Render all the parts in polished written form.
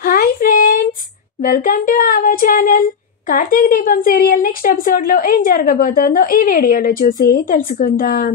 Hi friends, welcome to our channel. Karthika Deepam serial next ఎపిసోడ్లో ఏం జరగబోతోందో ఈ వీడియోలో చూసి తెలుసుకుందాం.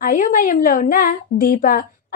అయోమయంలో ఉన్న దీప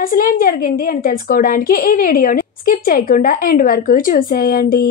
అసలేం జరిగింది అని తెలుసుకోవడానికి ఈ వీడియోని స్కిప్ చేయకుండా ఎండ్ వరకు చూసేయండి.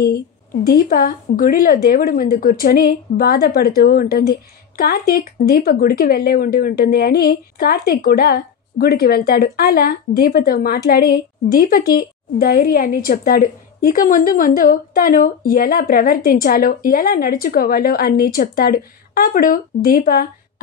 దీప గుడిలో దేవుడి ముందు కూర్చొని బాధపడుతూ ఉంటుంది. కార్తీక్ దీప గుడికి వెళ్ళే ఉంటుంది అని కార్తీక్ కూడా గుడికి వెళ్తాడు. అలా దీపతో మాట్లాడి దీపకి ధైర్యాన్ని చెప్తాడు. ఇక ముందు ముందు తను ఎలా ప్రవర్తించాలో ఎలా నడుచుకోవాలో అన్నీ చెప్తాడు. అప్పుడు దీప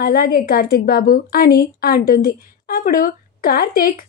అలాగే కార్తీక్ బాబు అని అంటుంది. అప్పుడు కార్తీక్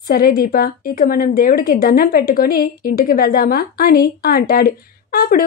సరే దీప, ఇక మనం దేవుడికి దండం పెట్టుకొని ఇంటికి వెళ్దామా అని అంటాడు. అప్పుడు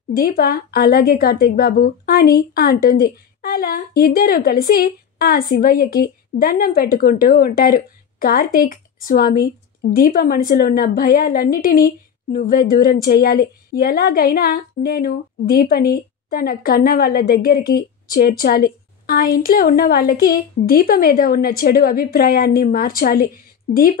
దీప అలాగే కార్తీక్ బాబు అని అంటుంది. అలా ఇద్దరూ కలిసి ఆ శివయ్యకి దండం పెట్టుకుంటూ ఉంటారు. కార్తీక్, స్వామి, దీప మనసులో ఉన్న భయాలన్నిటినీ నువ్వే దూరం చేయాలి. ఎలాగైనా నేను దీపని తన కన్న వాళ్ళ దగ్గరికి చేర్చాలి. ఆ ఇంట్లో ఉన్న వాళ్ళకి దీప మీద ఉన్న చెడు అభిప్రాయాన్ని మార్చాలి. దీప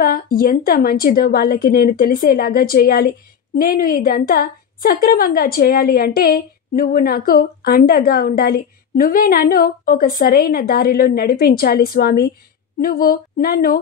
ఎంత మంచిదో వాళ్ళకి నేను తెలిసేలాగా చేయాలి. నేను ఇదంతా సక్రమంగా చేయాలి అంటే నువ్వు నాకు అండగా ఉండాలి. నువ్వే నన్ను ఒక సరైన దారిలో నడిపించాలి స్వామి. నువ్వు నన్ను,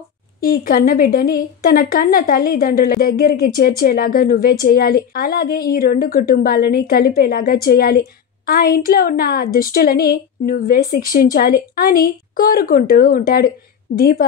ఈ కన్నబిడ్డని తన కన్న తల్లిదండ్రుల దగ్గరికి చేర్చేలాగా నువ్వే చేయాలి. అలాగే ఈ రెండు కుటుంబాలని కలిపేలాగా చేయాలి. ఆ ఇంట్లో ఉన్న ఆ దుష్టులని నువ్వే శిక్షించాలి అని కోరుకుంటూ ఉంటాడు. దీప,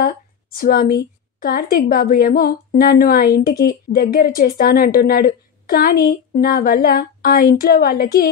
స్వామి, కార్తీక్ బాబు ఏమో నన్ను ఆ ఇంటికి దగ్గర చేస్తానంటున్నాడు. కానీ నా వల్ల ఆ ఇంట్లో వాళ్ళకి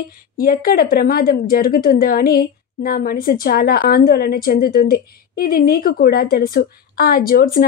ఎక్కడ ప్రమాదం జరుగుతుందో అని నా మనసు చాలా ఆందోళన చెందుతుంది. ఇది నీకు కూడా తెలుసు. ఆ జ్యోత్స్న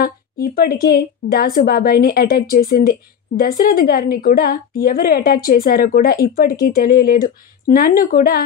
ఇప్పటికే దాసు బాబాయిని అటాక్ చేసింది. దశరథ్ గారిని కూడా ఎవరు అటాక్ చేశారో కూడా ఇప్పటికీ తెలియలేదు. నన్ను కూడా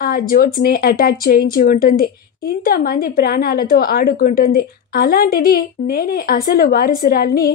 ఆ జ్యోత్స్నే అటాక్ చేయించి ఉంటుంది. ఇంతమంది ప్రాణాలతో ఆడుకుంటుంది. అలాంటిది నేనే అసలు వారసురాల్ని.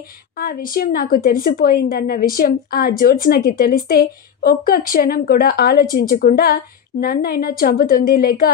ఆ విషయం నాకు తెలిసిపోయిందన్న విషయం ఆ జ్యోత్స్నకి తెలిస్తే ఒక్క క్షణం కూడా ఆలోచించకుండా నన్నైనా చంపుతుంది, లేక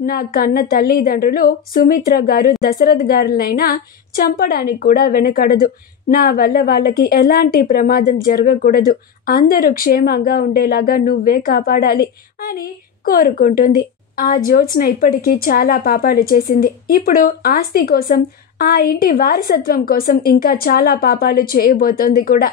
నా కన్న తల్లిదండ్రులు సుమిత్ర గారు, దశరథ్ గారులైనా చంపడానికి కూడా వెనకడదు. నా వల్ల వాళ్ళకి ఎలాంటి ప్రమాదం జరగకూడదు. అందరూ క్షేమంగా ఉండేలాగా నువ్వే కాపాడాలి అని కోరుకుంటుంది. ఆ జ్యోత్స్న ఇప్పటికీ చాలా పాపాలు చేసింది. ఇప్పుడు ఆస్తి కోసం, ఆ ఇంటి వారసత్వం కోసం ఇంకా చాలా పాపాలు చేయబోతోంది కూడా.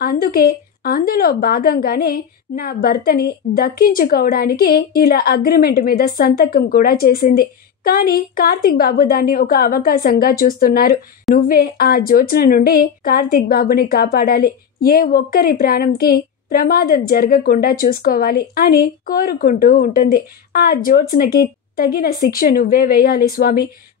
అందుకే అందులో భాగంగానే నా భర్తని దక్కించుకోవడానికి ఇలా అగ్రిమెంట్ మీద సంతకం కూడా చేసింది. కానీ కార్తీక్ బాబు దాన్ని ఒక అవకాశంగా చూస్తున్నారు. నువ్వే ఆ జ్యోత్స్న నుండి కార్తీక్ బాబుని కాపాడాలి. ఏ ఒక్కరి ప్రాణంకి ప్రమాదం జరగకుండా చూసుకోవాలి అని కోరుకుంటూ ఉంటుంది. ఆ జ్యోత్స్నకి తగిన శిక్ష నువ్వే వేయాలి స్వామి.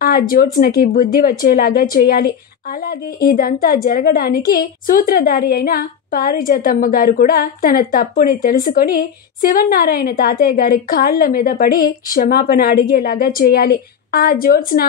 ఆ జ్యోత్స్నకి బుద్ధి వచ్చేలాగా చేయాలి. అలాగే ఇదంతా జరగడానికి సూత్రధారి అయిన పారిజాతమ్మ గారు కూడా తన తప్పుని తెలుసుకొని శివనారాయణ తాతయ్య గారి కాళ్ళ మీద పడి క్షమాపణ అడిగేలాగా చేయాలి. ఆ జ్యోత్స్న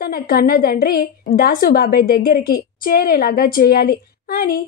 తన కన్నదండ్రి దాసు బాబాయ్ దగ్గరికి చేరేలాగా చేయాలి అని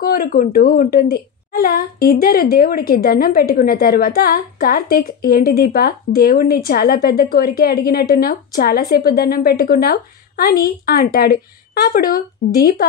కోరుకుంటూ ఉంటుంది. అలా ఇద్దరు దేవుడికి దండం పెట్టుకున్న తర్వాత కార్తీక్, ఏంటి దీప, దేవుణ్ణి చాలా పెద్ద కోరికే అడిగినట్టున్నావు, చాలాసేపు దండం పెట్టుకున్నావు అని అంటాడు. అప్పుడు దీప,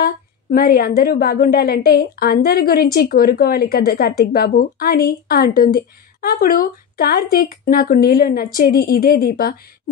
మరి అందరూ బాగుండాలంటే అందరి గురించి కోరుకోవాలి కదా కార్తీక్ బాబు అని అంటుంది. అప్పుడు కార్తీక్, నాకు నీలో నచ్చేది ఇదే దీప.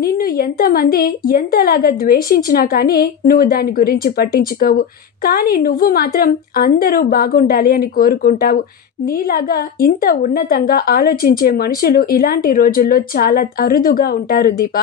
నిన్ను ఎంతమంది ఎంతలాగా ద్వేషించినా కానీ నువ్వు దాని గురించి పట్టించుకోవు. కానీ నువ్వు మాత్రం అందరూ బాగుండాలి అని కోరుకుంటావు. నీలాగా ఇంత ఉన్నతంగా ఆలోచించే మనుషులు ఇలాంటి రోజుల్లో చాలా అరుదుగా ఉంటారు దీప.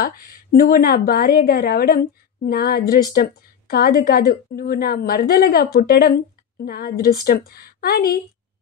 నువ్వు నా భార్యగా రావడం నా అదృష్టం. కాదు, నువ్వు నా మరదలుగా పుట్టడం నా అదృష్టం అని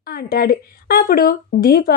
అంటాడు. అప్పుడు దీప,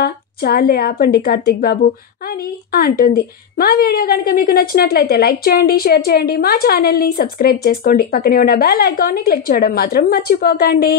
చాలే ఆపండి కార్తీక్ బాబు అని అంటుంది. మా వీడియో కనుక మీకు నచ్చినట్లయితే లైక్ చేయండి, షేర్ చేయండి, మా ఛానల్ని సబ్స్క్రైబ్ చేసుకోండి. పక్కనే ఉన్న బెల్ ఐకాన్ని క్లిక్ చేయడం మాత్రం మర్చిపోకండి.